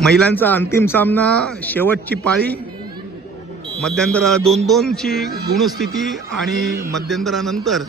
महिलांचा अंतिम सामना, शेवटची पाळी. मध्यंतरा 2-2ची गुणस्थिती आणि मध्यंतरानंतर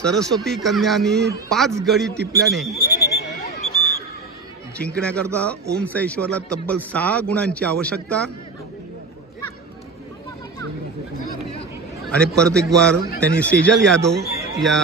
सरस्वती कन्यांनी 5 गडी टिपल्याने जिंकण्याकरता ओम साई ईश्वरला तब्बल 6 गुणांची आवश्यकता. आणि परत एक बार त्यांनी सेजल यादव या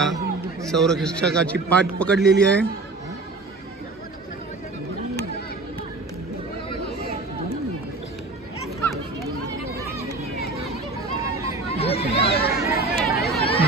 संरक्षकाची पाठ पकडलेली आहे.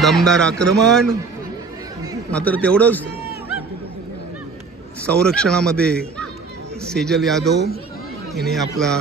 दमदार आक्रमण, मात्र तेवढंच संरक्षणामध्ये सेजल यादव हिने आपला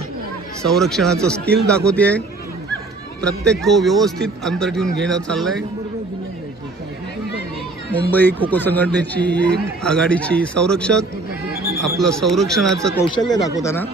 संरक्षणाचं स्किल दाखवते. प्रत्येक खो व्यवस्थित अंतर ठेवून घेणं चाललंय. मुंबई खो खो संघटनेची आघाडीची संरक्षक आपलं संरक्षणाचं कौशल्य दाखवताना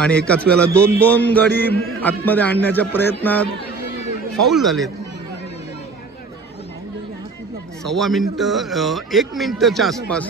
आणि एकाच वेळेला 2-2 गडी आतमध्ये आणण्याच्या प्रयत्नात फाऊल झालेत. 1 मिनिटच्या आसपास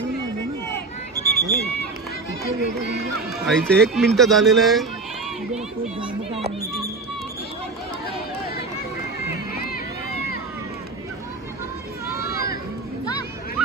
आईचे 1 मिनिट झालेलं आहे.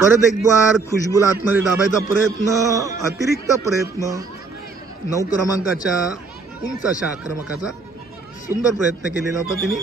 परत एक बार खुशबूला आतमध्ये दाबायचा प्रयत्न, अतिरिक्त प्रयत्न. 9 क्रमांकाच्या उंच अशा आक्रमकाचा सुंदर प्रयत्न केलेला होता तिने.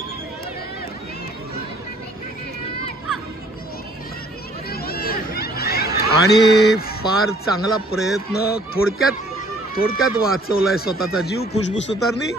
आणि फार चांगला प्रयत्न, थोडक्यात वाचवलाय स्वतःचा जीव खुशबू सुतारनी.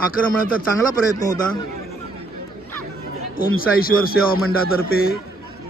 आक्रमणाचा चांगला प्रयत्न होता. ओम साई ईश्वर सेवा मंडळातर्फे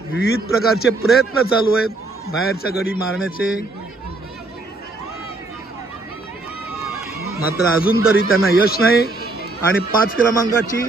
विविध प्रकारचे प्रयत्न चालू आहेत बाहेरच्या गडी मारण्याचे, मात्र अजून तरी त्यांना यश नाही. आणि 5 क्रमांकाची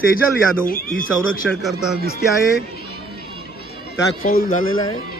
सेजल यादव ही संरक्षण करताना दिसते आहे. टॅग फाऊल झालेला आहे.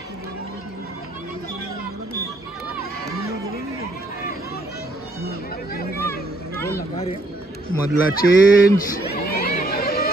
मधला चेंज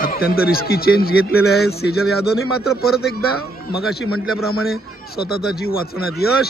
अत्यंत रिस्की चेंज घेतलेला आहे सेजल यादवने. मात्र परत एकदा मगाशी म्हटल्याप्रमाणे स्वतःचा जीव वाचवण्यात यश.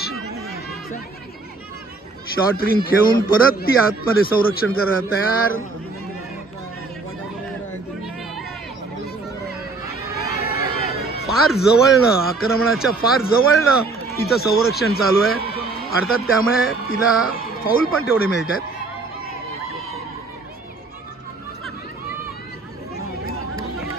शॉर्ट रिंग खेळून परत ती आतमध्ये संरक्षण करायला तयार. फार जवळनं, आक्रमणाच्या फार जवळनं तिचं संरक्षण चालू आहे. अर्थात त्यामुळे तिला फाऊल पण तेवढे मिळत आहेत.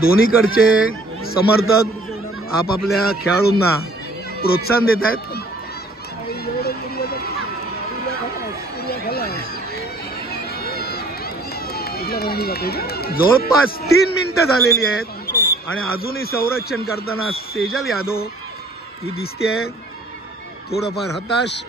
दोन्हीकडचे समर्थक आपापल्या खेळाडूंना प्रोत्साहन देत आहेत. जवळपास 3 मिनिटं झालेली आहेत आणि अजूनही संरक्षण करताना सेजल यादव ही दिसते आहे. थोडंफार हताश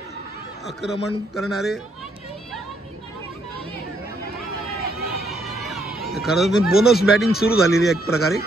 आक्रमण करणारे. खरं तर बोनस बॅटिंग सुरू झालेली आहे एक प्रकारे.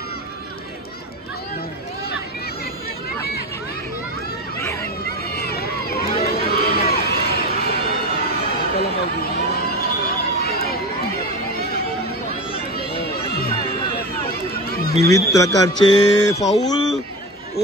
विविध प्रकारचे फाऊल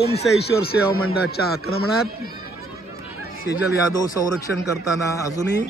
ओम साई ईश्वर सेवा मंडळाच्या आक्रमणात. सेजल यादव संरक्षण करताना अजूनही.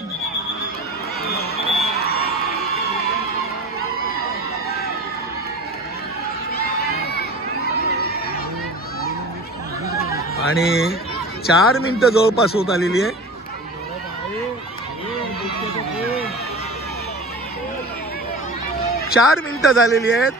आणि 4 मिनिटं जवळपास होत आलेली आहे. चार मिनिटं झालेली आहेत.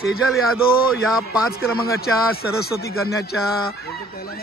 सेजल यादव या 5 क्रमांकाच्या सरस्वती कन्याच्या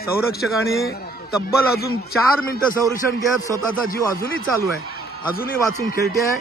संरक्षकाने तब्बल अजून 4 मिनिटं संरक्षण घेत स्वतःचा जीव अजूनही चालू आहे, अजूनही वाचून खेळते आहे.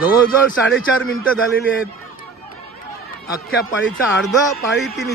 जवळजवळ 4.5 मिनिटं झालेली आहेत. अख्ख्या पाळीचा अर्ध पाळी तिने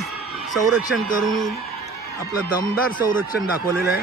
संरक्षण करून आपलं दमदार संरक्षण दाखवलेलं आहे.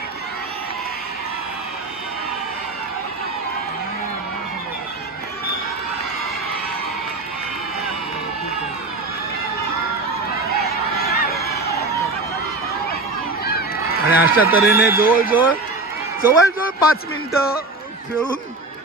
आणि अशा तऱ्हेने जवळजवळ 5 मिनिटं खेळून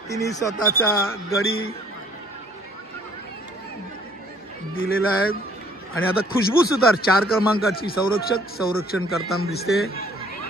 तिने स्वतःचा गडी दिलेला आहे. आणि आता खुशबू सुतार 4 क्रमांकाची संरक्षण करताना दिसते.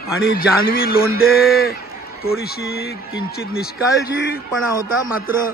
आणि जान्हवी लोंढे थोडीशी किंचित निष्काळजीपणा होता, मात्र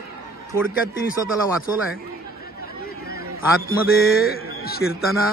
थोडक्यात तिने स्वतःला वाचवला आहे. आतमध्ये शिरताना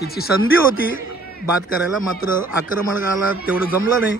तिची संधी होती बाद करायला, मात्र आक्रमणाला तेवढं जमलं नाही.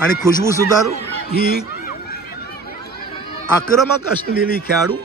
आणि खुशबू सुतार ही आक्रमक असलेली खेळाडू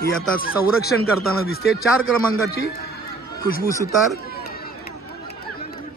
ही आता संरक्षण करताना दिसते. 4 क्रमांकाची खुशबू सुतार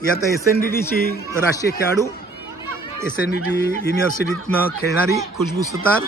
ही आता SNDTची राष्ट्रीय खेळाडू, SNDT युनिव्हर्सिटीतनं खेळणारी खुशबू सुतार.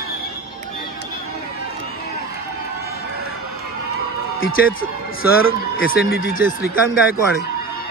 तिचेच सर SNDTचे श्रीकांत गायकवाड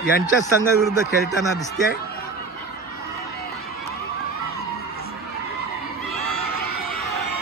यांच्या संघाविरुद्ध खेळताना दिसते.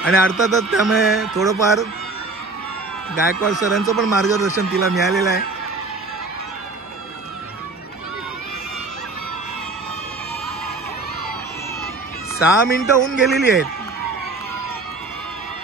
आणि अर्थातच त्यामुळे थोडंफार गायकवाड सरांचं पण मार्गदर्शन तिला मिळालेलं आहे. सहा मिनिटं होऊन गेलेली आहेत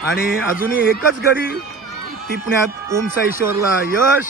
आणि अजूनही एकच गडी टिपण्यात ओम साईश्वरला यश.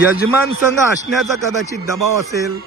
यजमान संघ असण्याचा कदाचित दबाव असेल,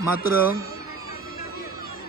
मात्र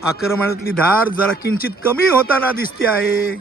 आक्रमणातली धार जरा किंचित कमी होताना दिसते आहे.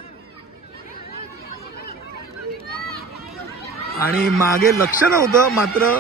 आणि मागे लक्ष नव्हतं, मात्र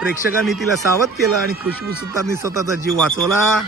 प्रेक्षकांनी तिला सावध केलं आणि खुशबू सुतारनी स्वतःचा जीव वाचवला.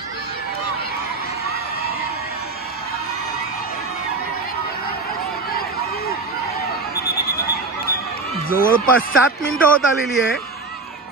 जवळपास 7 मिनिटं होत आलेली आहे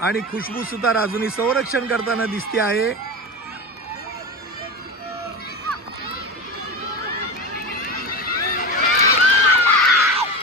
आणि खुशबू सुतार अजूनही संरक्षण करताना दिसते आहे.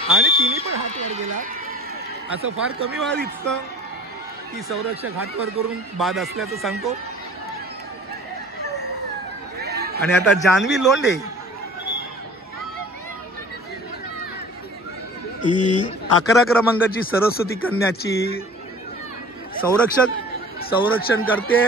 आणि तिने पण हात वर गेला. असं फार कमी वेळा दिसतं की संरक्षक हात वर करून बाद असल्याचं सांगतो. आणि आता जान्हवी लोंढे ही 11 क्रमांकाची सरस्वती कन्याची संरक्षण करते.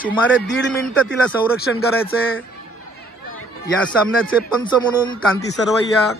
सुमारे 1.5 मिनिटं तिला संरक्षण करायचंय. या सामन्याचे पंच म्हणून कांती सरवैया,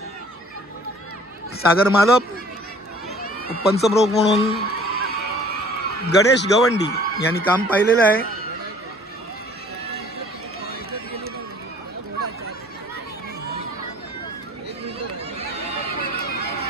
सागर मालप, पंचप्रमुख म्हणून गणेश गवंडी यांनी काम पाहिलेलं आहे.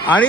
आणि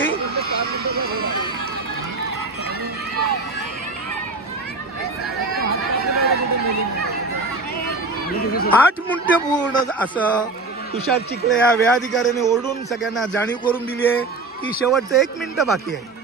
8 मिनिटं पूर्ण असं तुषार चिखले या व्यधिकाऱ्याने ओरडून सगळ्यांना जाणीव करून दिली आहे की शेवटचं 1 मिनिट बाकी आहे.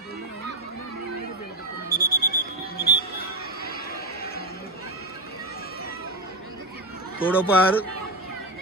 थोडंफार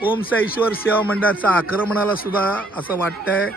ओम साईश्वर सेवा मंडळाच्या आक्रमणाला सुद्धा असं वाटतंय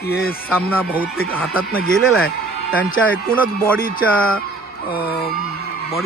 की हे सामना बहुतेक हातातनं गेलेला आहे. त्यांच्या एकूणच बॉडी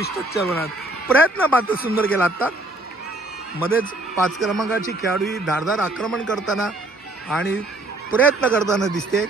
स्ट्रक्चर बनत प्रयत्न मात्र सुंदर केला. आता मध्येच 5 क्रमांकाची खेळाडू ही धारदार आक्रमण करताना आणि प्रयत्न करताना दिसते.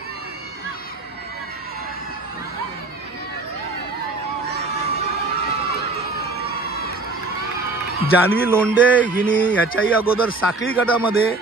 जान्हवी लोंढे हिने याच्याही अगोदर साखळी गटामध्ये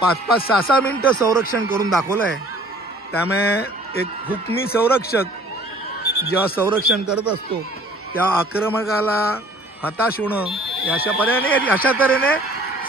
5-5, 6-6 मिनिटं संरक्षण करून दाखवलं आहे. त्यामुळे एक हुकमी संरक्षक जेव्हा संरक्षण करत असतो तेव्हा आक्रमकाला हताश होणं अशा तऱ्हेने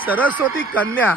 सरस्वती कन्या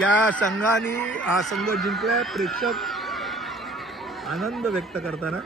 या संघाने हा संघ जिंकलाय. प्रेक्षक आनंद व्यक्त करताना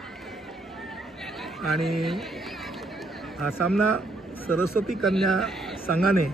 आणि हा सामना सरस्वती कन्या संघाने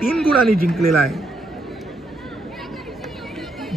3 गुणांनी जिंकलेला आहे.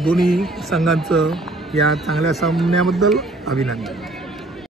दोन्ही संघांचं या चांगल्या सामन्याबद्दल अभिनंदन.